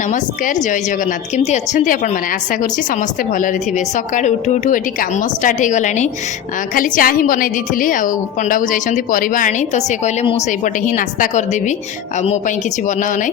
नमस्कार जय जगन्नाथ केमती अच्छा आपण मैंने आशा करुँच समस्ते भलरे थे सका उठू उठू ये कम स्टार्ट हो गलानी खाली चा ही बनई दी आ पंडा को जाइए परिवा आनी तो सी कहले मुझे ही नास्ता करदेवी आ मोपाई किसी बनाओ ना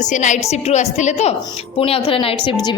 सी नाइट शिफ्ट रू आसते तो पुणी आउ थे नाइट शिफ्ट जी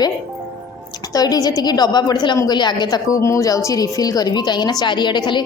तो ये जी डब्बा पड़ा मुझे कहली आगे ताकू मुझे रिफिल करी कहीं चारिआडे खाली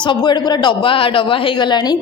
सबुआडे पूरा डब्बा डब्बा हो गलानी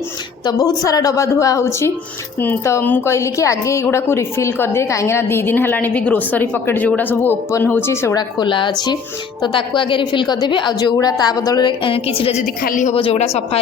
तो बहुत सारा डब्बा धुआ हो तो मुझे कहली कि आगे गुड़ा को रिफिल कर दिए कहीं 2 दिन है भी ग्रोसरी पकेट जो गुड़ा सब ओपन होगा खोला अच्छी तो ताकू आगे रिफिल करदेवी आ जो गुड़ा ता बदल किसी जब खाली हम जो गुड़ा सफा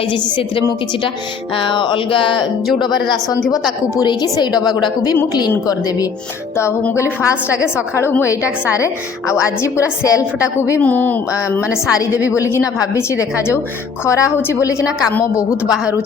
हो किसीटा अलग जो डबार राशन थी ताकू पूरे से डब्बा गुड़ा को भी मुझे क्लीन करदेवी तो मुझे कहली फास्ट आगे सका मुझे सारे आज पूरा सेल्फ टाक भी माने सारीदेवी बोलिकिना भाभी देखा जाऊ खरा होची बोलिकिना काम बहुत बाहर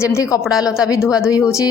जमती कपड़ा लता भी धुआ धुई होची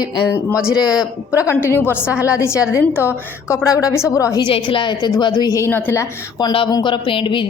मझिरे पूरा कंटिन्यू वर्षा है 2-4 दिन तो कपड़ा गुड़ा भी सब रही जाइथिला एते धुआ धुई हेई नथिला पंडा बाबूंकर पेंट भी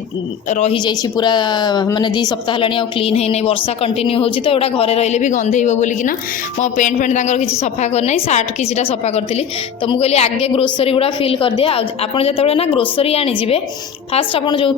रही जाइछि पूरा माने 2 सप्ताह हलानी आ क्लीन हेई नै वर्षा कंटिन्यू होची तो एडा घरे रहिले भी गंधेइबो बोलिकिना मो पेंट तांकर किछि सफा कर नै सार्ट किछिटा सफा करथिली तो मु कहली आगे ग्रोसरी गुड़ा फिल कर दिया आपण जतबे ना ग्रोसरी आनी जीवे फास्ट आपण जो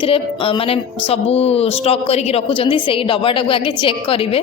माने सबू स्टॉक करके रखुचंदी से डब्बाटा को आगे चेक करेंगे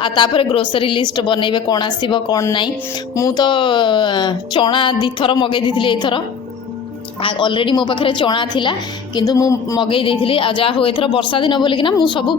आपर ग्रोसरी लिस्ट बनइबे कौन आसो कौन नाई मु तो चना 2 थर मगई दी एथर ऑलरेडी मो पाखे चना थिला किंतु मु मगई देथिली आ जा हो एथर वर्षा दिन बोलिकिना मु सब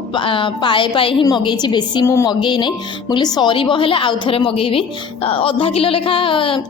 पाए पाए ही मगईची बेसी मु मगई नै मुली सरीब हेले आउ थरे मगईबी आधा किलो लेखा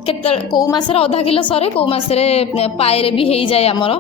केते को मासरे आधा किलो सरे को मासरे पाए रे भी हेई जाय हमर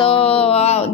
तो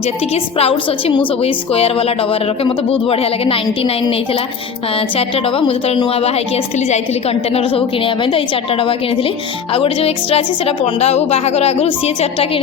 जी स्प्राउट्स अच्छी मुझे सब स्क्वायर वाला डब्बा रखे मतलब बहुत बढ़िया लगे 99 नहीं 4टा डब्बा मुझे तो नुआ बाहर आसती जाइली कंटेनर सब किनापी तो ये 4टा डब्बा किनी आ गए जो एक्सट्रा अच्छी से पंडा और बाहागर आगु सी 4टा कि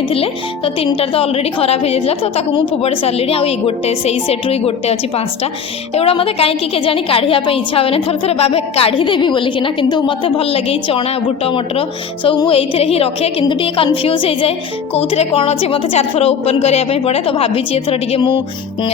तो 3टा तो अलरेडी खराब हो जाता तो मुझे फोपाड़ी सारे आई गोटे से सेट्रु गोटे अच्छी 5टा एगुड़ा मतलब कहीं के जानी काढ़ापी इच्छा हुए थे थे बाबे काढ़ीदेवी बोलिकिना किंतु मत भल लगे चना बुट मटर सब मुझे ही रखे किंतु टे कन्फ्यूज हो जाए कौन कौन अच्छे मत 4 थर ओपन करने पड़े तो भाभी एथर टे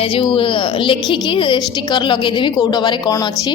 जो लेखिकी स्टिकर लगेदेवी कौ डबारे कौन अच्छी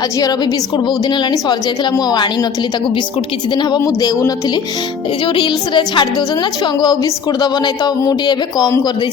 आ झीर भी बिस्कुट बहुत दिन है सर जाता मुझे नी बिस्कुट किसी दिन हम मुझे देऊ नी जो रिल्स रे छाड़ दौरान ना छुआ को बिस्कुट दब ना तो मुझे कम करदे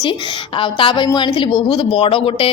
मुझे बहुत बड़ गोटे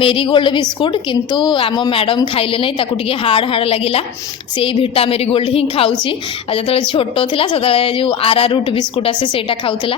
मेरीगोल्ड बिस्कुट किंतु आम मैडम खाइले नहीं ताकू टिके हार्ड हार्ड लगिला से भिटा मेरीगोल्ड ही खाऊची जो छोट थिला से जो आरा रूट बिस्कुट आसे सेटा खाऊला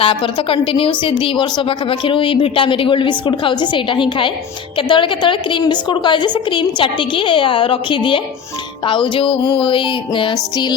तापर तो कंटिन्यू से 2 वर्ष पाखापाखि ये भिटा मेरीगोल्ड बिस्कुट खाऊची सेटा ही खाए केतବେଳେ केतବେଳେ क्रीम बिस्कुट कहे से क्रीम चाटिकी रखी दिए आउ जो स्टील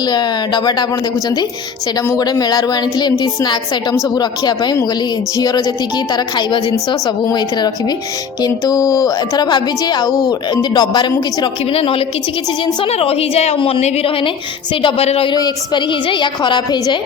डब्बाटा आप देखुंत से गोटे मेलारू आनी एमती स्नाक्स आइटम सब रखापी मुझे झीर जी तार खाଇବା जिनस सब मुझे रखी किंतु एथर भाभी आउ डब्बारे मुझे रखी ना ना कि जिनस ना रही जाए आ मन भी रहे ना से डब्बारे रही रही एक्सपायरी हो जाए या खराब हो जाए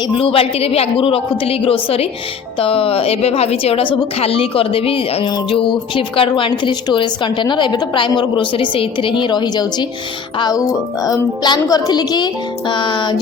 ये ब्लू बाल्टी रे भी आगुरी रखुली ग्रोसरी तो एबे भाभी एगुड़ा सब खाली करदेवी जो फ्लिपकार्ट रू आनी स्टोरेज कंटेनर एबे तो प्राय मोर ग्रोसरी से ही रही जाउची आउ प्लान करथिली कि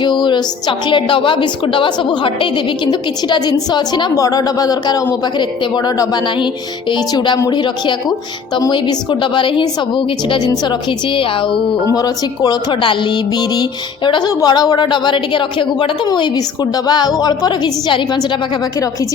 जो चॉकलेट डब्बा बिस्कुट डब्बा सब हटई देवी किंतु किछिटा जिनस अछि ना बड़ डब्बा दरकार मो पाखे एते बड़ डब्बा नाही ए चूड़ा मुढ़ी रखिया को तो मुई बिस्कुट डब्बा रे ही सब किछिटा जिनस रखीची आउ मोर अछि कोळथ डाली बीरी एगुड़ा सब बड़ बड़ डब्बा रे टिके रखिया को पड़े तो मुई बिस्कुट डब्बा अल्प रखी 4-5टा पाखापाखि रखी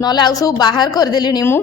ना आउ सब बाहर करदेली मु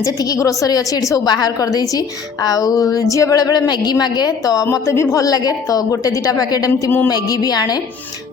जी ग्रोसरी अच्छी ये सब बाहर कर देछि आउ झील बेले बेले मैगी मागे तो मत भी भल लगे तो गोटे 2टा पैकेट एमती मु मैगी भी आने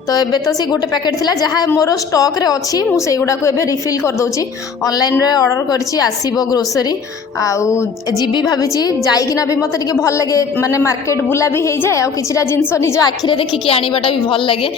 तो एबे तो सी गोटे पैकेट थिला जहाँ मोर स्टॉक रे अच्छी मुझे गुड़ा को एबे रिफिल कर दउची ऑनलाइन रे ऑर्डर करछि आसीबो ग्रोसरी आउ जीबी भाभी जाइकिना भी मत टिके भल लगे माने मार्केट बुला भी हो जाए आ किछिटा जिनस निज आखिरे देखिकी आनिबाटा भी भल लगे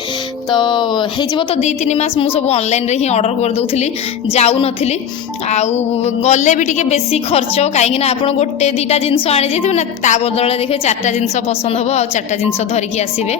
तो हेजिबो तो 2-3 मास मु सब ऑनलाइन रे ही ऑर्डर कर दउथली जाऊ नथिली आउ गले भी टिके बेसी खर्च कहीं आपण गोटे 2टा जिनस आनी जाइथिबे ना ता बदले देखिए 4टा जिनस पसंद हो आ 4टा जिनस धरिकी आसीबे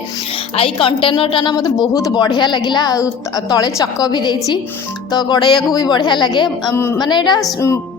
आई कंटेनरटा ना मते बहुत बढ़िया लगिला तले चक भी देछि तो गड़ाइया को भी बढ़िया लगे माने एटा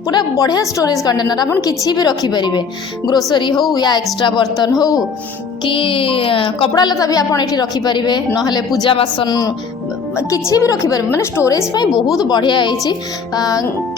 पूरा बढ़िया स्टोरेज कंटेनर आप किसी भी रखिपारे ग्रोसरी हो या एक्स्ट्रा बर्तन हो कि कपड़ा लता भी आप रखिपारे ना पूजा बासन କିଛି ବି ରଖିପାରିବେ ମାନେ ଷ୍ଟୋରେଜ୍ ପାଇଁ ବହୁତ ବଢ଼ିଆ ହେଇଛି।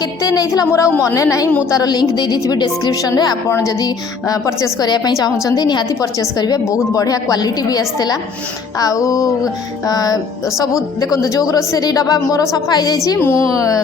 କେତେ ନେଇଥିଲା ମୋର ଆଉ ମନେ ନାହିଁ, ମୁଁ ତାର ଲିଙ୍କ୍ ଦେଇଦେଇଥିବି ଡେସ୍କ୍ରିପ୍ସନ୍ରେ। ଆପଣ ଯଦି ପରଚେସ୍ କରିବା ପାଇଁ ଚାହୁଁଛନ୍ତି ନିହାତି ପରଚେସ୍ କରିବେ। ବହୁତ ବଢ଼ିଆ କ୍ୱାଲିଟି ବି ଆସିଥିଲା। ଆଉ ସବୁ ଦେଖନ୍ତୁ ଯେଉଁ ଗ୍ରୋସରୀ ଡବା ମୋର ସଫା ହେଇଯାଇଛି ମୁଁ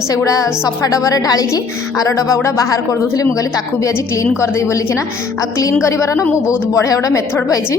ସେଗୁଡ଼ା ସଫା ଡବାରେ ଢାଳିକି ଆର ଡବା ଗୁଡ଼ା ବାହାର କରିଦେଉଥିଲି। ମୁଁ କହିଲି ତାକୁ ବି ଆଜି କ୍ଲିନ୍ କରିଦେବି ବୋଲିକିନା। ଆଉ କ୍ଲିନ୍ କରିବାର ନା ମୁଁ ବହୁତ ବଢ଼ିଆ ଗୋଟେ ମେଥଡ଼ ପାଇଛି।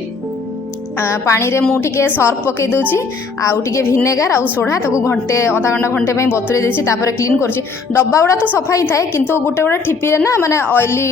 ପାଣିରେ ମୁଁ ଟିକେ ସର୍ଫ ପକାଇ ଦେଉଛି ଆଉ ଟିକେ ଭିନେଗାର ଆଉ ସୋଢ଼ା ତାକୁ ଘଣ୍ଟେ ଅଧା ଘଣ୍ଟା ଘଣ୍ଟେ ପାଇଁ ବତୁରେଇ ଦେଇଛି, ତାପରେ କ୍ଲିନ୍ କରୁଛି। ଡବା ଗୁଡ଼ା ତ ସଫା ହିଁ ଥାଏ କିନ୍ତୁ ଗୋଟେ ଗୋଟେ ଠିପିରେ ନା ମାନେ ଅଏଲି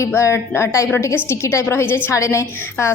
ଟାଇପ୍ର ଟିକେ ଷ୍ଟିକି ଟାଇପ୍ର ହେଇଯାଏ, ଛାଡ଼େ ନାହିଁ।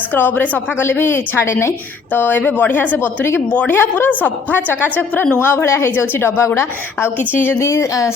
ସ୍କ୍ରବ୍ରେ ସଫା କଲେ ବି ଛାଡ଼େ ନାହିଁ। ତ ଏବେ ବଢ଼ିଆ ସେ ବତୁରିକି ବଢ଼ିଆ ପୁରା ସଫା ଚକାଚକ ପୁରା ନୂଆ ଭଳିଆ ହେଇଯାଉଛି ଡବା ଗୁଡ଼ା। ଆଉ କିଛି ଯଦି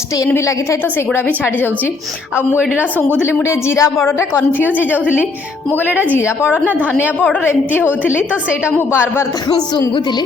ଷ୍ଟେନ୍ ବି ଲାଗିଥାଏ ତ ସେଗୁଡ଼ା ବି ଛାଡ଼ି ଯାଉଛି। ଆଉ ମୁଁ ଏଠି ନା ଶୁଙ୍ଗୁଥିଲି, ମୁଁ ଟିକେ ଜିରା ପାଉଡ଼ରଟା କନଫ୍ୟୁଜ୍ ହେଇଯାଉଥିଲି। ମୁଁ କହିଲି ଏଇଟା ଜିରା ପାଉଡ଼ର ନା ଧନିଆ ପାଉଡ଼ର ଏମିତି ହେଉଥିଲି, ତ ସେଇଟା ମୁଁ ବାରବାର ତାକୁ ଶୁଙ୍ଗୁଥିଲି।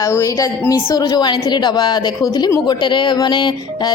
ଆଉ ଏଇଟା ମିଶୋରୁ ଯେଉଁ ଆଣିଥିଲି ଡବା ଦେଖାଉଥିଲି, ମୁଁ ଗୋଟେରେ ମାନେ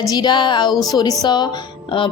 ଜିରା ଆଉ ସୋରିଷ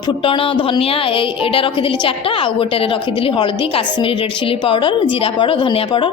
ଫୁଟଣ ଧନିଆ ଏଇଟା ରଖିଥିଲି 4ଟା, ଆଉ ଗୋଟେରେ ରଖିଥିଲି ହଳଦୀ କାଶ୍ମୀରୀ ରେଡ୍ ଚିଲି ପାଉଡ଼ର ଜିରା ପାଉଡ଼ର ଧନିଆ ପାଉଡ଼ର।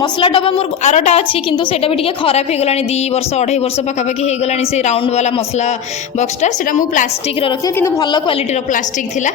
ମସଲା ଡବା ମୋର ଆରଟା ଅଛି କିନ୍ତୁ ସେଇଟା ବି ଟିକେ ଖରାପ ହେଇଗଲାଣି, 2 ବର୍ଷ 2.5 ବର୍ଷ ପାଖାପାଖି ହେଇଗଲାଣି। ସେ ରାଉଣ୍ଡ ବାଲା ମସଲା ବକ୍ସଟା ସେଇଟା ମୁଁ ପ୍ଲାଷ୍ଟିକ୍ର ରଖିଥିଲି କିନ୍ତୁ ଭଲ କ୍ୱାଲିଟିର ପ୍ଲାଷ୍ଟିକ୍ ଥିଲା।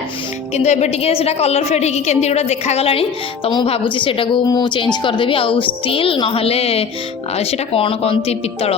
କିନ୍ତୁ ଏବେ ଟିକେ ସେଇଟା କଲର୍ ଫେଡ୍ ହେଇକି କେମିତି ଗୋଟେ ଦେଖାଗଲାଣି, ତ ମୁଁ ଭାବୁଛି ସେଇଟାକୁ ମୁଁ ଚେଞ୍ଜ କରିଦେବି। ଆଉ ଷ୍ଟିଲ୍ ନହେଲେ ସେଇଟା କ'ଣ କହନ୍ତି ପିତ୍ତଳ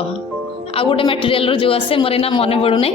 ଆଉ ଗୋଟେ ମ୍ୟାଟେରିଆଲ୍ର ଯେଉଁ ଆସେ ମୋର ଏଇନା ମନେ ପଡ଼ୁନାହିଁ,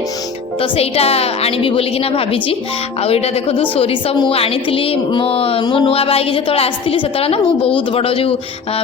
ତ ସେଇଟା ଆଣିବି ବୋଲିକିନା ଭାବିଛି। ଆଉ ଏଇଟା ଦେଖନ୍ତୁ ସୋରିଷ ମୁଁ ଆଣିଥିଲି ମୁଁ ନୂଆ ବାଇକି ଯେତେବେଳେ ଆସିଥିଲି ସେତେବେଳେ ନା ମୁଁ ବହୁତ ବଡ଼ ଯେଉଁ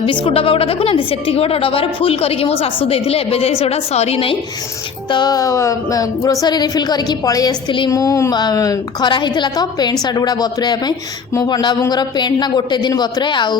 ବିସ୍କୁଟ୍ ଡବା ଗୁଡ଼ା ଦେଖୁନାହାନ୍ତି ସେତିକି ବଡ଼ ଡବାରେ ଫୁଲ୍ କରିକି ମୋ ଶାଶୁ ଦେଇଥିଲେ, ଏବେ ଯାଇ ସେଗୁଡ଼ା ସରି ନାହିଁ। ତ ଗ୍ରୋସରୀ ରିଫିଲ୍ କରିକି ପଳେଇ ଆସିଥିଲି ମୁଁ। ଖରା ହେଇଥିଲା ତ ପ୍ୟାଣ୍ଟ ସାର୍ଟ ଗୁଡ଼ା ବତୁରାଇବା ପାଇଁ ମୁଁ ପଣ୍ଡାବାବୁଙ୍କର ପ୍ୟାଣ୍ଟ ନା ଗୋଟେ ଦିନ ବତୁରାଏ ଆଉ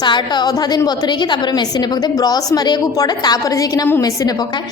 ସାର୍ଟ ଅଧା ଦିନ ବତୁରେଇକି ତାପରେ ମେସିନ୍ରେ ପକାଇଦିଏ। ବ୍ରସ୍ ମାରିବାକୁ ପଡ଼େ ତାପରେ ଯାଇକିନା ମୁଁ ମେସିନ୍ରେ ପକାଏ।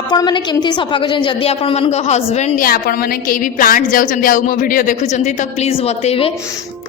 ଆପଣମାନେ କେମିତି ସଫା କରୁଛନ୍ତି? ଯଦି ଆପଣମାନଙ୍କ ହଜବେଣ୍ଡ ୟା ଆପଣମାନେ କେହି ବି ପ୍ଲାଣ୍ଟ ଯାଉଛନ୍ତି ଆଉ ମୋ ଭିଡ଼ିଓ ଦେଖୁଛନ୍ତି ତ ପ୍ଲିଜ୍ ବତେଇବେ।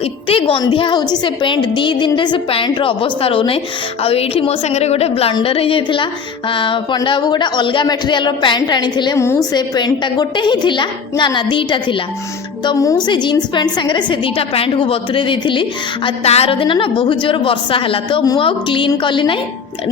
ଏତେ ଗନ୍ଧିଆ ହେଉଛି ସେ ପ୍ୟାଣ୍ଟ, 2 ଦିନରେ ସେ ପ୍ୟାଣ୍ଟର ଅବସ୍ଥା ରହୁନାହିଁ। ଆଉ ଏଇଠି ମୋ ସାଙ୍ଗରେ ଗୋଟେ ବ୍ଲଣ୍ଡର ହେଇଯାଇଥିଲା। ପଣ୍ଡାବାବୁ ଗୋଟେ ଅଲଗା ମ୍ୟାଟେରିଆଲ୍ର ପ୍ୟାଣ୍ଟ ଆଣିଥିଲେ, ମୁଁ ସେ ପ୍ୟାଣ୍ଟଟା ଗୋଟେ ହିଁ ଥିଲା ନା 2ଟା ଥିଲା, ତ ମୁଁ ସେ ଜିନ୍ସ ପ୍ୟାଣ୍ଟ ସାଙ୍ଗରେ ସେ 2ଟା ପ୍ୟାଣ୍ଟକୁ ବତୁରେଇ ଦେଇଥିଲି। ଆଉ ତାର ଦିନ ନା ବହୁତ ଜୋର ବର୍ଷା ହେଲା ତ ମୁଁ ଆଉ କ୍ଲିନ୍ କଲି ନାହିଁ।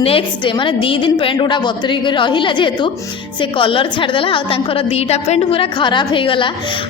ନେକ୍ସଟ ଡେ ମାନେ 2 ଦିନ ପ୍ୟାଣ୍ଟ ଗୁଡ଼ା ବତୁରେଇକି ରହିଲା ଯେହେତୁ ସେ କଲର୍ ଛାଡ଼ିଦେଲା ଆଉ ତାଙ୍କର 2ଟା ପ୍ୟାଣ୍ଟ ପୁରା ଖରାପ ହେଇଗଲା।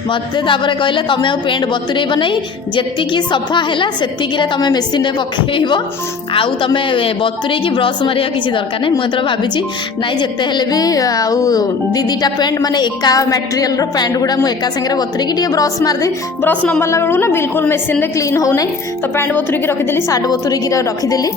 ମୋତେ ତାପରେ କହିଲେ ତମେ ଆଉ ପ୍ୟାଣ୍ଟ ବତୁରେଇବ ନାହିଁ, ଯେତିକି ସଫା ହେଲା ସେତିକିରେ ତମେ ମେସିନ୍ରେ ପକାଇବ, ଆଉ ତମେ ବତୁରେଇକି ବ୍ରସ୍ ମାରିବା କିଛି ଦରକାର ନାହିଁ। ମୁଁ ଏଥର ଭାବିଛି ନାଇଁ ଯେତେ ହେଲେ ବି ଆଉ 2ଟା ପ୍ୟାଣ୍ଟ ମାନେ ଏକା ମ୍ୟାଟେରିଆଲ୍ର ପ୍ୟାଣ୍ଟ ଗୁଡ଼ା ମୁଁ ଏକା ସାଙ୍ଗରେ ବତୁରେଇକି ଟିକେ ବ୍ରସ୍ ମାରିଦେଇ ବ୍ରସ୍ ନ ମାରିଲା ବେଳକୁ ନା ବିଲକୁଲ ମେସିନ୍ରେ କ୍ଲିନ୍ ହେଉନାହିଁ। ତ ପ୍ୟାଣ୍ଟ ବତୁରେଇକି ରଖିଦେଲି, ସାର୍ଟ ବତୁରେଇକି ରଖିଦେଲି।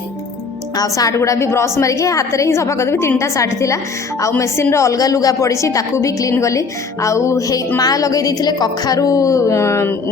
ଆଉ ସାର୍ଟ ଗୁଡ଼ା ବି ବ୍ରସ୍ ମାରିକି ହାତରେ ହିଁ ସଫା କରିଦେବି। 3ଟା ସାର୍ଟ ଥିଲା ଆଉ ମେସିନ୍ରେ ଅଲଗା ଲୁଗା ପଡ଼ିଛି ତାକୁ ବି କ୍ଲିନ୍ କଲି। ଆଉ ମା ଲଗାଇ ଦେଇଥିଲେ କଖାରୁ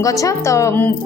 ଗଛ, ତ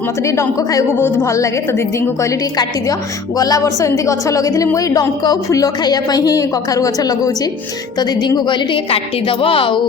ମୋତେ ଟିକେ ଡଙ୍କ ଖାଇବାକୁ ବହୁତ ଭଲ ଲାଗେ, ତ ଦିଦିଙ୍କୁ କହିଲି ଟିକେ କାଟିଦିଅ। ଗଲା ବର୍ଷ ଏମିତି ଗଛ ଲଗାଇଥିଲି, ମୁଁ ଏଇ ଡଙ୍କ ଆଉ ଫୁଲ ଖାଇବା ପାଇଁ ହିଁ କଖାରୁ ଗଛ ଲଗାଉଛି। ତ ଦିଦିଙ୍କୁ କହିଲି ଟିକେ କାଟିଦେବ, ଆଉ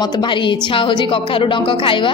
ମୋତେ ଭାରି ଇଚ୍ଛା ହେଉଛି କଖାରୁ ଡଙ୍କ ଖାଇବା।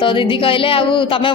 ତ ଦିଦି କହିଲେ ଆଉ ତମେ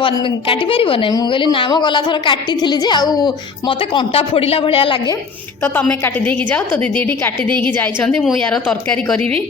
କାଟିପାରିବ ନାହିଁ? ମୁଁ କହିଲି ନା ମ ଗଲା ଥର କାଟିଥିଲି ଯେ ଆଉ ମୋତେ କଣ୍ଟା ଫୋଡ଼ିଲା ଭଳିଆ ଲାଗେ, ତ ତମେ କାଟିଦେଇକି ଯାଅ। ତ ଦିଦି ଏଠି କାଟିଦେଇକି ଯାଇଛନ୍ତି, ମୁଁ ୟାର ତରକାରୀ କରିବି।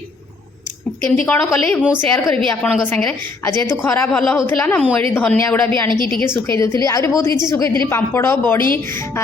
କେମିତି କ'ଣ କଲି ମୁଁ ସେୟାର କରିବି ଆପଣଙ୍କ ସାଙ୍ଗରେ। ଆଉ ଯେହେତୁ ଖରା ଭଲ ହେଉଥିଲା ନା ମୁଁ ଏଠି ଧନିଆ ଗୁଡ଼ା ବି ଆଣିକି ଟିକେ ଶୁଖାଇ ଦେଉଥିଲି, ଆହୁରି ବହୁତ କିଛି ଶୁଖାଇଥିଲି, ପାମ୍ପଡ଼ ବଡ଼ି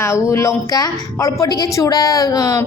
ଆଉ ଲଙ୍କା, ଅଳ୍ପ ଟିକେ ଚୁଡ଼ା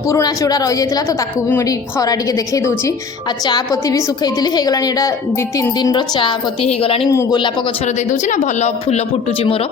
ପୁରୁଣା ଚୁଡ଼ା ରହିଯାଇଥିଲା ତ ତାକୁ ବି ମୁଁ ଏଠି ଖରା ଟିକେ ଦେଖାଇ ଦେଉଛି। ଆଉ ଚା ପତି ବି ଶୁଖାଇଥିଲି, ହେଇଗଲାଣି ଏଇଟା 2-3 ଦିନର ଚା ପତି ହେଇଗଲାଣି। ମୁଁ ଗୋଲାପ ଗଛରେ ଦେଇଦେଉଛି ନା ଭଲ ଫୁଲ ଫୁଟୁଛି ମୋର।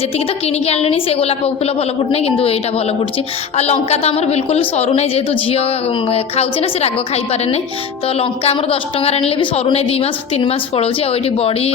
ଯେତିକି ତ କିଣିକି ଆଣିଲିଣି ସେ ଗୋଲାପ ଫୁଲ ଭଲ ଫୁଟୁନାହିଁ କିନ୍ତୁ ଏଇଟା ଭଲ ଫୁଟୁଛି। ଆଉ ଲଙ୍କା ତ ଆମର ବିଲକୁଲ ସରୁନାହିଁ, ଯେହେତୁ ଝିଅ ଖାଉଛି ନା ସେ ରାଗ ଖାଇପାରେ ନାହିଁ, ତ ଲଙ୍କା ଆମର 10 ଟଙ୍କାରେ ଆଣିଲେ ବି ସରୁନାହିଁ, 2 ମାସ 3 ମାସ ପଳାଉଛି। ଆଉ ଏଇଠି ବଡ଼ି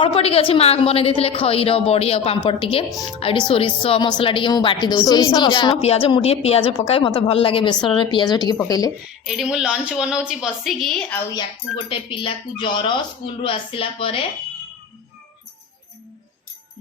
ଅଳ୍ପ ଟିକେ ଅଛି, ମା ବନେଇ ଦେଇଥିଲେ ଖଇର ବଡ଼ି ଆଉ ପାମ୍ପଡ଼ ଟିକେ। ଆଉ ଏଠି ସୋରିଷ ମସଲା ଟିକେ ମୁଁ ବାଟି ଦେଉଛି, ସୋରିଷ ରସୁଣ ପିଆଜ, ମୁଁ ଟିକେ ପିଆଜ ପକାଏ, ମୋତେ ଭଲ ଲାଗେ ବେସରରେ ପିଆଜ ଟିକେ ପକାଇଲେ। ଏଠି ମୁଁ ଲଞ୍ଚ ବନାଉଛି ବସିକି। ଆଉ ୟାକୁ ଗୋଟେ ପିଲାକୁ ଜ୍ୱର ସ୍କୁଲରୁ ଆସିଲା ପରେ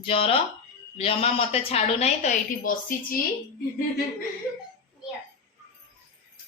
ଜ୍ୱର ଜମା ମୋତେ ଛାଡ଼ୁନାହିଁ, ତ ଏଇଠି ବସିଛି।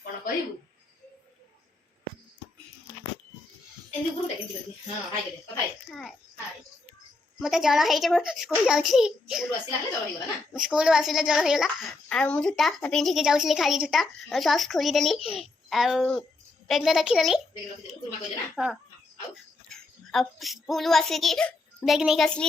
କ'ଣ କହିବୁ? ମତେ ଜ୍ୱର ହେଇଛି, ମୁଁ ସ୍କୁଲ ଯାଉଛି। ସ୍କୁଲ ଆସିଲେ ଜ୍ୱର ହେଇଗଲା। ଆଉ ମୁଁ ଜୁତା ପିନ୍ଧିକି ଯାଉଥିଲି, ଖାଲି ଜୁତା ସକ୍ସ ଖୋଲିଦେଲି, ଆଉ ବେଗରେ ରଖିଦେଲି। ହଁ, ଆଉ ସ୍କୁଲ ଆସିକି ବେଗ ନେଇକି ଆସିଲି,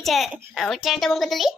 ଚେନ୍ଟା ବନ୍ଦ କରିଦେଲି।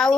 ଆଉ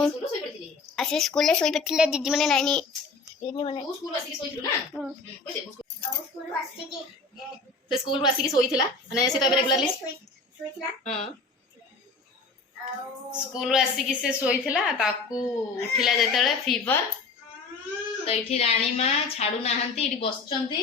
ଆସି ସ୍କୁଲରେ ଶୋଇ ପଡ଼ିଥିଲେ ଦିଦି ମାନେ, ନାଇନି इडली बना तू स्कूल आसी सोइथिलु ना ओके और स्कूल वास्ते की से स्कूल आसी सोइथिला माने से तो रेगुलरली सोइतला हां और स्कूल आसी से सोइथिला ताकू उठिला जेतले फीवर तो इठी रानी माँ छाड़ू नाहंती इठी बसचंती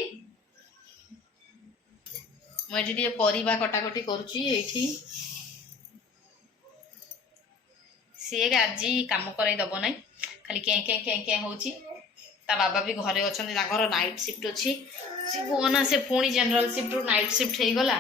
मैं इठी परिबा कटाकटी करूची एठी सी आज काम कराई दब ना खाली के के के के होची ता बाबा भी घरे अछंती ताकर नाइट शिफ्ट अछि से गोना से पुणी जनरल शिफ्ट रो नाइट शिफ्ट हे गला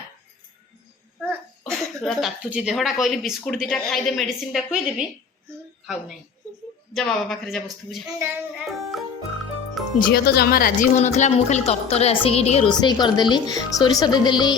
पूरा तातुची देहडा कहली बिस्कुट दीटा खाई दे मेडिसिन टा खुई देबी खाऊ नहीं जा बाबा पाखरे जा बस्तु बुझा झील तो जमा राजी हो नाला मु खाली तत्तर आसिकी टे रोसई करदेली सोरिष देदेली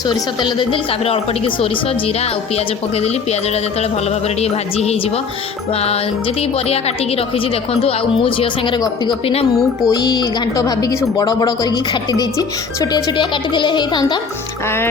सोरिष तेल देदेली तापर अल्प टे सोरिष जीरा और पियाज पकईदेली पियाजटा जो भल भाव में भाजी होती परिया काटिकी रखी देखूँ आ मो झील सागर गपी गपी ना मु पोई घाट भाविकी सब बड़ बड़ करके काटी देती छोटिया छोटिया काटिदेले होता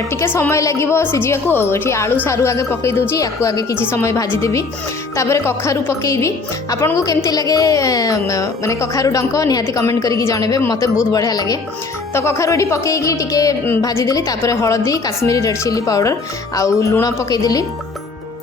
टिके समय लगे सीझा ये आलू सारू आगे पकई दूची या आगे किसी समय भाजीदेवी तापर कखारू पकईबी आपन को केमती लगे माने कखारू डंक निहाती कमेंट करके जनइबे मते बहुत बढ़िया लगे तो कखारू ये पकईकी टिके भाजीदेली तापर हलदी काश्मीरी रेड चिली पाउडर आउ लुण पकईदेली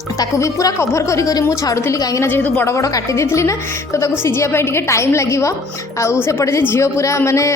ताकू भी पूरा कभर करी मु छाड़ुली कहीं जेहेतु बड़ बड़ काटी देती ना तो ताकू सीझापी टे टाइम लगे आउपटे जे झील पूरा माने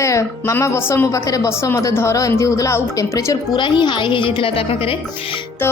मामा बस मो पाखे बस मत धर एमती होता आउ टेम्परेचर पूरा ही हाई हो जाता पाखे तो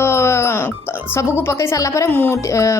सबको पकई सारापर मु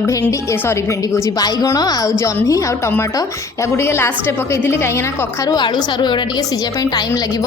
भेंडी सॉरी भेंडी कौच बैगण आउ जह्नी आउ टमाटो या लास्ट पकईली कहीं कखारू आलू सारू एगुड़ा टे सीझापी टाइम लगे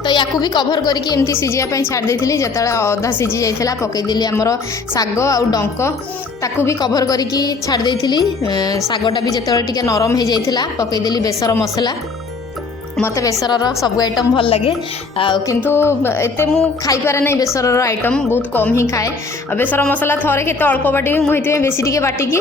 तो या भी कभर करके एमती सीझापी छाड़ी देती जो अधा सीझी जाता पकईदेली आमर शाग आउ डंक ताकू भी कभर करके छाड़ देती शागटा भी जिते टे नरम हो जाता पकईदेली बेसर मसला मत बेसर सब आइटम भल लगे किंतु एते मु खाई पारे ना बेसर आइटम बहुत कम ही खाए बेसर मसला थरे केते अल्प बाटी मुझे बेसी टिके बाटिकी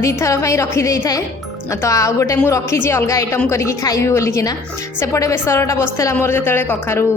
दी थर रखी दे थाए तो आउ गोटे मु रखी अलग आइटम करके खाइबी बोलिकिना सेपटे बेसरटा बसला मोर जो कखारू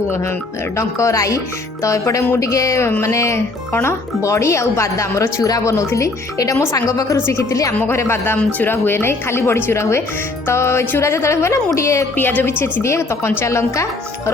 डंक राई तो एपटे मुझे माने कौन बड़ी आउ बादाम चूरा बनाऊली यहाँ मो सांग पाखु शिखी आम घरे बादाम चूरा हुए ना खाली बड़ी चूरा हुए तो चूरा जो हुए ना मुझे पियाज भी छेची दिए तो कंचा लंका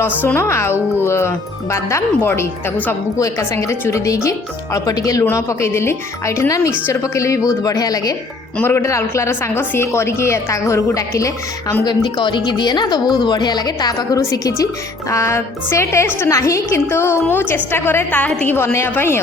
रसुण आउ बादाम बड़ी ताकू सबको एका सांगे चूरी देकी अल्प टिके लुण पकईदेली आईठी ना मिक्सचर पकईले भी बहुत बढ़िया लगे मोर गोटे राउरकेलार सांग सी करके ता घर को डाकिले आमको एमती करके दिए ना तो बहुत बढ़िया लगे ता पाखु शिखी से टेस्ट नाही किंतु मु चेष्टा करे ताकि बनवाई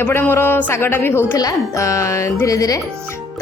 एपटे मोर शागटा भी होता धीरे धीरे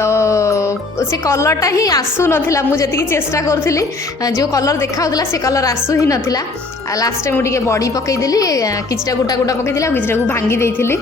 तो से कलरटा ही आसू नाला मुझे चेष्टा करूली जो कलर देखा से कलर आसू ही नाला लास्ट मुझे बड़ी पकईदेली किछटा गोटा गोटा पकईदेली किछटा को भांगी देती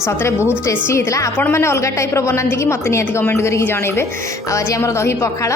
सतरे बहुत टेस्टी होता आपण मैंने अलग टाइप बनाती कि मत निहाती कमेंट करके जनइबे आज आम दही पखाड़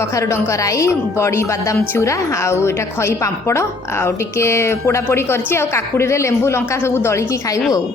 कखारू डंक राई बड़ी बादाम चूरा आउ एटा खई पांपड़ आउ टिके पोड़ा पोड़ी करछि आउ काकुड़ी रे लेंबू लंका सब दलिकी खाइबू आउ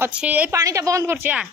अच्छे ए पानीटा बंद करछि आ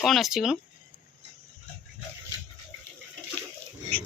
कौन आसू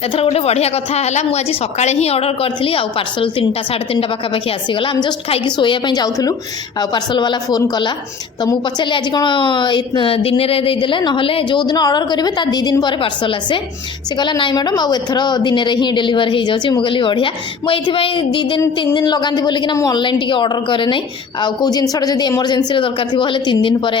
एथर गोटे बढ़िया कथा है मुझे सका ही ऑर्डर करी आ पार्सल 3टा 3:30 पाखापाखि आसीगला आम जस्ट खाई शोयापाई जाऊँ आ पार्सल वाला फोन कला तो मुझे पचारि आज कौन दिन में देदेले ना जो दिन ऑर्डर करेंगे ता 2 दिन पर पार्सल आसे से कहला नाई मैडम आउ एथर दिन में ही डेलीवर हो जाऊँगी मुझे बढ़िया मुझे 2 दिन 3 दिन लगाती बोलिकिना मुझे ऑनलाइन टी ऑर्डर करे ना आउ जिनसा जब इमरजेन्सी दरकार थी 3 दिन पर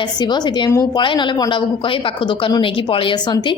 आसो से पलाए ना पंडा को कही पाख दुकान नहीं पलि आसती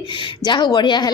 जहाँ बढ़िया है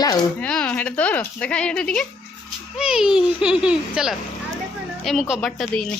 तोर देखा टे चलो ए मु कबाटा देने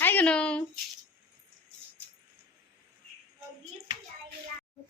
हाय गनो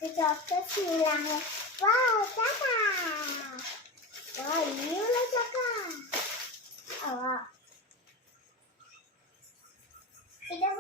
चॉकलेट मिला है वाह चाका वाह ये वाला चाका वाह इधर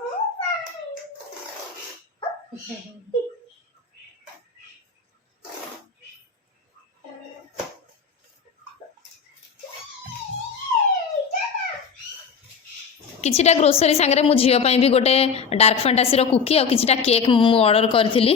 किछिटा ग्रोसरी सांगरे मु झियो पई भी गोटे डार्क फैंटासी रो कुकी आ किछिटा केक मु ऑर्डर करथिली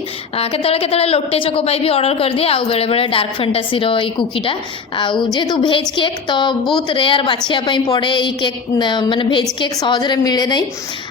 केतले केतले लोटे चको पई भी ऑर्डर कर दिए आ बेले बेले डार्क फैंटासी रो ई कुकीटा आ जेहेतु भेज केक तो बहुत रेयर बाछिया पई पड़े ई केक माने भेज केक सहज रे मिले नहीं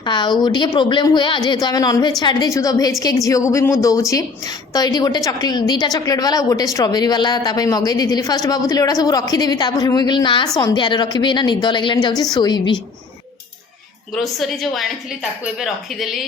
आ टिके प्रॉब्लम हुए जेहेतु आमे नॉन भेज छाड़ देछु तो भेज केक झियो को भी मु दउछि तो ये गोटे चॉकलेट दीटा चॉकलेट वाला गोटे स्ट्रॉबेरी वाला तापई मगई देथिली फर्स्ट भाबुथिली एडा सब रखी देबी तापर मु कहली ना संध्या रे रखिबी ना निद लागलानी जाउछि सोईबी ग्रोसरी जो आनी ताकू एबे रखीदेली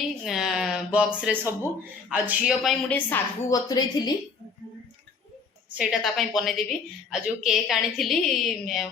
बॉक्स रे सबू आ झियो पई मुटे सागु बतुरई थिली सेटा तापई बने देबी आ जो केक आनी थिली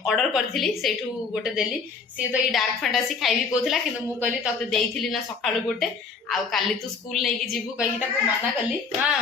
ऑर्डर करथिली सेठू गोटे देली सी तो ई डार्क फैंटासी खाइबी कोथला किंतु मु कहली तते देइथिली ना सकाळु गोटे आ काली तू स्कूल नै की जीवु कहि ताकू मना कली हां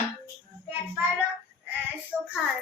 पेपर सुखान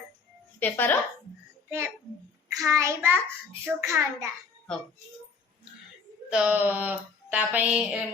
पेपर खाइबा सुखांडा हो तो तापई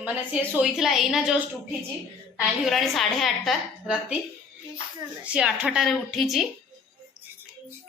माने से सोईथिला एइना जस्ट उठीची टाइम ही गलानी 8:30 राती से 8टा रे उठीची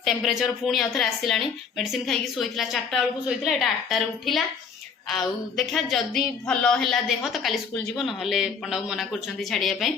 टेम्परेचर पुणी आउथरे आसिलानी मेडिसिन खाइकी सोईथिला 4टा बेलू सोईथिला एटा 8टा रे उठिला आ देखा जदी भलो हैला देह तो काली स्कूल जीवो नहले पंडा मना करछंती छाड़िया पई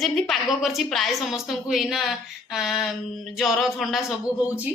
जेमती पागो करची प्राय समस्त को एना ज्वर ठंडा सब होउची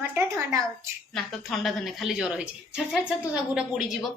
मटे ठंडा होउची ना तो ठंडा धने खाली ज्वर होइची छड़ छड़ छड़ तो सागुटा पोड़ी जीवो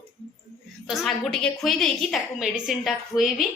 तो सागु टिके खुई देकी ताकू मेडिसिन टा खुएबी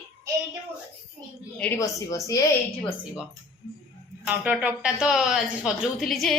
एडी बसिबो से एठी बसिबो काउंटर टॉप टा तो आज सजौथिली जे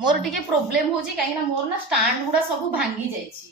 मोर टिके प्रॉब्लम होची काहे ना मोर ना स्टैंड गुडा सब भांगी जाईची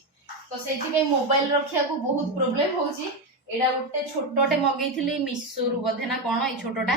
तो सेठी पे मोबाइल रखिया को बहुत प्रॉब्लम होची एडा गोटे छोटोटे मगैथिली मिशो रु बधे ना कोन ई छोटोटा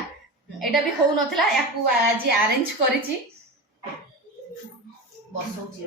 एटा भी हो नथिला याकू आज अरेंज करिची बसौची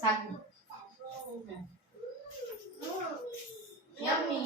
सागु यम्मी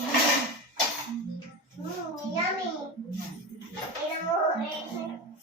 यम्मी एरा मो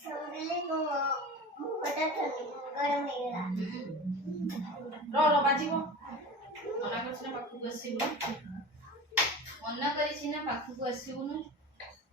संगले मो हटा थली गरम हेला रो बाजीबो मना करछि ना पाखु आसीबो मना करिछि ना पाखु आसीबो न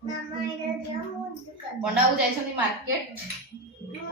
मामा एरा दिया मो पंडाऊ जाइछनी मार्केट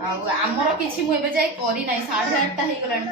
आ हमरो किछि मु एबे जाई करी नाही 8:30 हे गलानी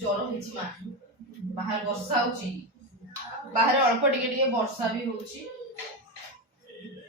ज्वर होइछि मा बाहर वर्षा होउछि बाहर अल्प टिके टिके वर्षा भी होउछि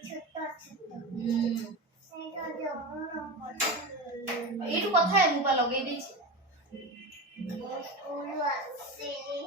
छोटा छोटा सेटा जो एटू कथा है मुपा लगै दैछि स्कूल आसीनी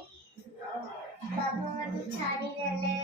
बाबू मते छाड़ी देले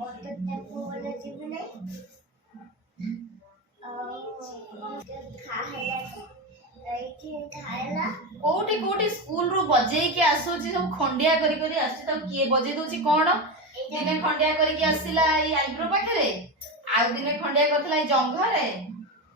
मते टेपो वाले जीव नै कोटी कोटी स्कूल रू बजेई के आसोची सब खंडिया करी करी आसी त किए बजे दोची कोन दिने खंडिया करी के आसिला ई आइब्रो पाखरे आ दिने खंडिया करथला ई जंघरे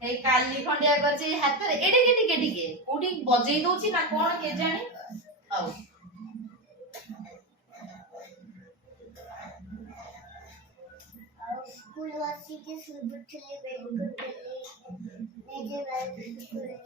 ए काली खंडिया करची हाथ रे एडी केडी केडी के कोटी बजेई दोची ना कोन के जानी आउ स्कूल वासी के सुबुठले बेल करले मेजे बेल करले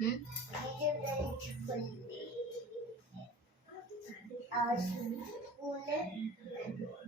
मेजे बेल करले और स्कूल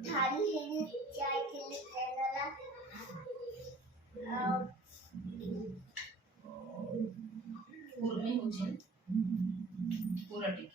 थारी है चाय के लिए चला पूर्णी होची पूरा ठीक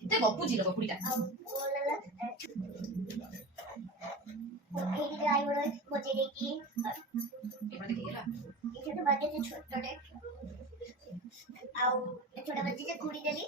किते गपुजी लो गपुडीटा एक ड्राइवर खोजे देखी एबे देखिला ये छोटे बच्चे से छोटे आओ छोटा बच्चे से कुड़ी देली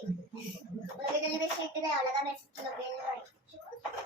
लगे देली बे सेट रे लगा मैसेज लगे ले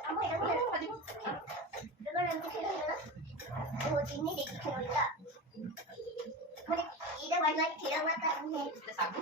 हम एटा को बाजिबो देखो हम खेलना वो जिन्नी देखी खेलला मुझे इधर वाइट लाइट खेला हुआ था हमने साबु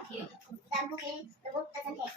खेल तो वो पसंद है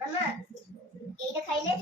मम्मा ये खाइले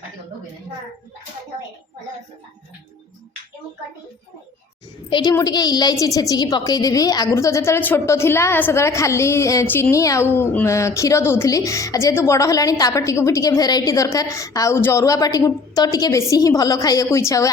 पार्टी बंद हो गए हां पार्टी बंद हो गए बोलो उसका ये मुकटी ଏଇଠି ମୁଁ ଟିକେ ଇଲାଇଚି ଛେଚିକି ପକେଇଦେବି। ଆଗରୁ ତ ଯେତେବେଳେ ଛୋଟ ଥିଲା ସେତେବେଳେ ଖାଲି ଚିନି ଆଉ କ୍ଷୀର ଦେଉଥିଲି। ଯେହେତୁ ବଡ଼ ହେଲାଣି ତା ପାଟିକୁ ବି ଟିକେ ଭେରାଇଟି ଦରକାର। ଆଉ ଜରୁଆ ପାଟିକୁ ତ ଟିକେ ବେଶୀ ହିଁ ଭଲ ଖାଇବାକୁ ଇଚ୍ଛା ହୁଏ।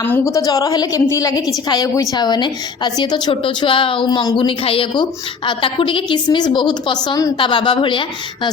ଆମକୁ ତ ଜ୍ୱର ହେଲେ କେମିତି ଲାଗେ, କିଛି ଖାଇବାକୁ ଇଚ୍ଛା ହୁଏନି। ଆଉ ସିଏ ତ ଛୋଟ ଛୁଆ ଆଉ ମଙ୍ଗୁନି ଖାଇବାକୁ। ଆଉ ତାକୁ ଟିକେ କିସମିସ୍ ବହୁତ ପସନ୍ଦ ତା ବାବା ଭଳିଆ।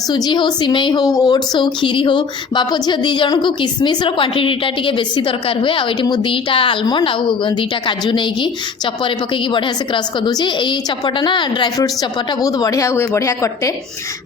ସୁଜି ହଉ, ସିମେଇ ହଉ, ଓଟ୍ସ ହଉ, କ୍ଷୀରି ହଉ, ବାପ ଝିଅ ଦୁଇ ଜଣଙ୍କୁ କିସମିସ୍ର କ୍ୱାଣ୍ଟିଟିଟା ଟିକେ ବେଶୀ ଦରକାର ହୁଏ। ଆଉ ଏଇଠି ମୁଁ 2ଟା ଆଲମଣ୍ଡ ଆଉ 2ଟା କାଜୁ ନେଇକି ଚପରେ ପକେଇକି ବଢ଼ିଆ ସେ କ୍ରସ୍ କରିଦେଉଛି। ଏଇ ଚପଟା ନା ଡ୍ରାଏ ଫ୍ରୁଟ୍ସ ଚପଟା ବହୁତ ବଢ଼ିଆ ହୁଏ, ବଢ଼ିଆ କଟେ।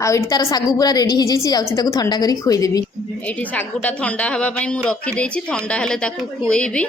ଆଉ ଏଇଠି ତାର ଶାଗୁ ପୁରା ରେଡ଼ି ହେଇଯାଇଛି, ଯାଉଛି ତାକୁ ଥଣ୍ଡା କରିକି ଖୁଆଇଦେବି। ଏଇଠି ଶାଗୁଟା ଥଣ୍ଡା ହେବା ପାଇଁ ମୁଁ ରଖିଦେଇଛି, ଥଣ୍ଡା ହେଲେ ତାକୁ ଖୁଆଇବି।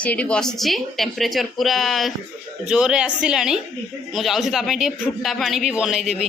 ସେଠି ବସିଛି, ଟେମ୍ପରେଚର ପୁରା ଜୋରରେ ଆସିଲାଣି। ମୁଁ ଯାଉଛି ତା ପାଇଁ ଟିକେ ଫୁଟା ପାଣି ବି ବନେଇଦେବି।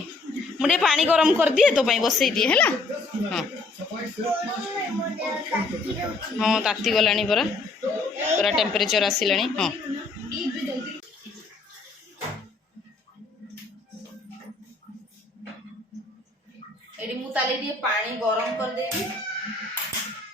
ମୁଁ ଟିକେ ପାଣି ଗରମ କରିଦିଏ ତୋ ପାଇଁ, ବସେଇ ଦିଏ ହେଲା। ହଁ ହଁ ତାତି ଗଲାଣି ପରା, ପୁରା ଟେମ୍ପରେଚର ଆସିଲାଣି। ହଁ ଏଠି ମୁଁ ତାହେଲେ ଟିକେ ପାଣି ଗରମ କରିଦେବି,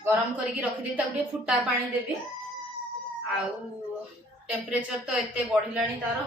ଗରମ କରିକି ରଖିଦେବି, ତାକୁ ଟିକେ ଫୁଟା ପାଣି ଦେବି। ଆଉ ଟେମ୍ପରେଚର ତ ଏତେ ବଢ଼ିଲାଣି ତାର,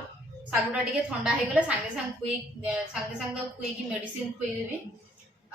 ଶାଗୁଟା ଟିକେ ଥଣ୍ଡା ହେଇଗଲେ ସାଙ୍ଗେ ସାଙ୍ଗେ ଖୁଇକି ମେଡ଼ିସିନ ଖୁଇଦେବି।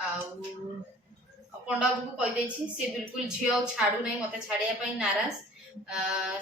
ଆଉ ପଣ୍ଡାକୁ କହିଦେଇଛି, ସେ ବିଲକୁଲ ଝିଅ ଆଉ ଛାଡ଼ୁ ନାହିଁ, ମୋତେ ଛାଡ଼ିବା ପାଇଁ ନାରାଜ।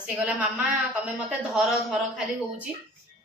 ସେ କହିଲା ମାମା ତମେ ମୋତେ ଧର ଖାଲି ହଉଛି।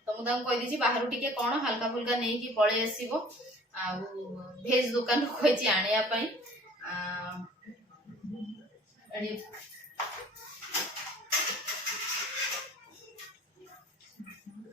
ତ ମୁଁ ତାଙ୍କୁ କହିଦେଇଛି ବାହାରୁ ଟିକେ କ'ଣ ହାଲକା ଫୁଲକା ନେଇକି ପଳେଇ ଆସିବ। ଆଉ ଭେଜ ଦୋକାନରୁ କହିଛି ଆଣିବା ପାଇଁ।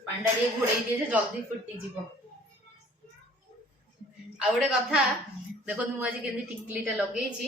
ପାଣିଟା ଟିକେ ଘୋଡ଼େଇ ଦିଏ ଯେ ଜଲ୍ଦି ଫୁଟିଯିବ। ଆଉ ଗୋଟେ କଥା ଦେଖନ୍ତୁ, ମୁଁ ଆଜି କେମିତି ଟିକିଲିଟା ଲଗେଇଛି,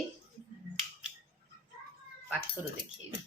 ପାଖରୁ ଦେଖେଇବି।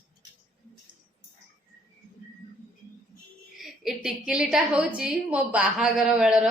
ଏ ଟିକିଲିଟା ହଉଛି ମୋ ବାହାଘର ବେଳର,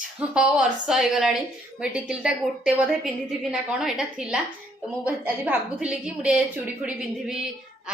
6 ବର୍ଷ ହେଇଗଲାଣି। ମୁଁ ଏ ଟିକିଲିଟା ଗୋଟେ ବୋଧେ ପିନ୍ଧିଥିବି ନା କ'ଣ, ଏଇଟା ଥିଲା। ତ ମୁଁ ଆଜି ଭାବୁଥିଲି କି ମୁଁ ଟିକେ ଚୁଡ଼ି ଫୁଡ଼ି ପିନ୍ଧିବି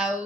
ଆଉ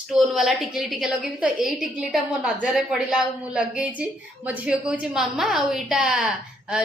ଷ୍ଟୋନ୍ ବାଲା ଟିକିଲି ଟିକେ ଲଗେଇବି। ତ ଏଇ ଟିକିଲିଟା ମୋ ନଜରରେ ପଡ଼ିଲା ଆଉ ମୁଁ ଲଗେଇଛି। ମୋ ଝିଅ କହୁଛି ମାମା ଆଉ ଏଇଟା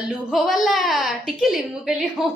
ଲୁହ ବାଲା ଟିକିଲି। ମୁଁ କହିଲି ହଁ,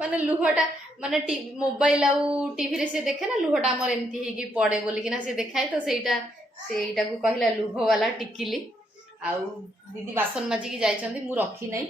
ମାନେ ଲୁହଟା ମାନେ ମୋବାଇଲ ଆଉ ଟିଭିରେ ସେ ଦେଖେ ନା, ଲୁହଟା ଆମର ଏମିତି ହେଇକି ପଡ଼େ ବୋଲିକିନା ସେ ଦେଖାଏ। ତ ସେଇଟାକୁ କହିଲା ଲୁହ ବାଲା ଟିକିଲି। ଆଉ ଦିଦି ବାସନ ମାଜିକି ଯାଇଛନ୍ତି, ମୁଁ ରଖିନାହିଁ।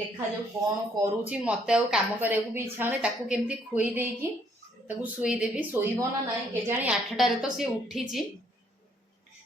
ଦେଖାଯାଉ କ'ଣ କରୁଛି। ମୋତେ ଆଉ କାମ କରିବାକୁ ବି ଇଚ୍ଛା ହଉନି। ତାକୁ କେମିତି ଖୁଇ ଦେଇକି ତାକୁ ଶୋଇଦେବି। ଶୋଇବ ନା ନାହିଁ କେଜାଣି, 8ଟାରେ ତ ସେ ଉଠିଛି।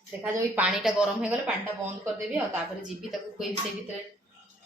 ଦେଖାଯାଉ, ଏଇ ପାଣିଟା ଗରମ ହେଇଗଲେ ପାଣିଟା ବନ୍ଦ କରିଦେବି। ଆଉ ତାପରେ ଯିବି ତାକୁ ଖୁଆଇବି। ସେ ଭିତରେ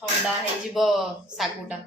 ଥଣ୍ଡା ହେଇଯିବ ଶାଗୁଟା।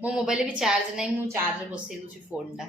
ମୋ ମୋବାଇଲ ବି ଚାର୍ଜ ନାହିଁ, ମୁଁ ଚାର୍ଜରେ ବସେଇ ଦେଉଛି ଫୋନ୍ଟା।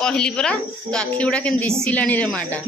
କହିଲି ପରା, ତୋ ଆଖି ଗୁଡ଼ା କେମିତି ଦିଶିଲାଣି ରେ ମାଟା,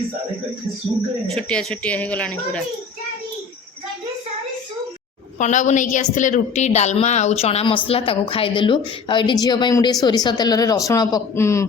ଛୋଟିଆ ଛୋଟିଆ ହେଇଗଲାଣି ପୁରା। ପଣ୍ଡାକୁ ନେଇକି ଆସିଥିଲେ ରୁଟି, ଡାଲମା ଆଉ ଚଣା ମସଲା, ତାକୁ ଖାଇଦେଲୁ। ଆଉ ଏଠି ଝିଅ ପାଇଁ ମୁଁ ଟିକେ ସୋରିଷ ତେଲରେ ରସୁଣ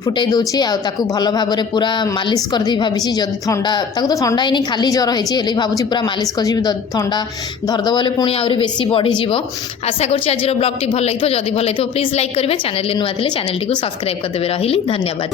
ଫୁଟେଇ ଦେଉଛି। ଆଉ ତାକୁ ଭଲ ଭାବରେ ପୁରା ମାଲିସ କରିଦେବି ଭାବିଛି। ଯଦି ତାକୁ ତ ଥଣ୍ଡା ହେଇନି, ଖାଲି ଜ୍ୱର ହେଇଛି, ହେଲେ ଭାବୁଛି ପୁରା ମାଲିସ କରିଯିବି। ଥଣ୍ଡା ଧରିଦେବ ବୋଲେ ପୁଣି ଆହୁରି ବେଶୀ ବଢ଼ିଯିବ। ଆଶା କରୁଛି ଆଜିର ବ୍ଲଗ୍ଟି ଭଲ ଲାଗିଥିବ। ଯଦି ଭଲ ଲାଗିଥିବ ପ୍ଲିଜ୍ ଲାଇକ୍ କରିବେ, ଚ୍ୟାନେଲରେ ନୂଆ ଥିଲେ ଚ୍ୟାନେଲଟିକୁ ସବସ୍କ୍ରାଇବ୍ କରିଦେବେ। ରହିଲି, ଧନ୍ୟବାଦ।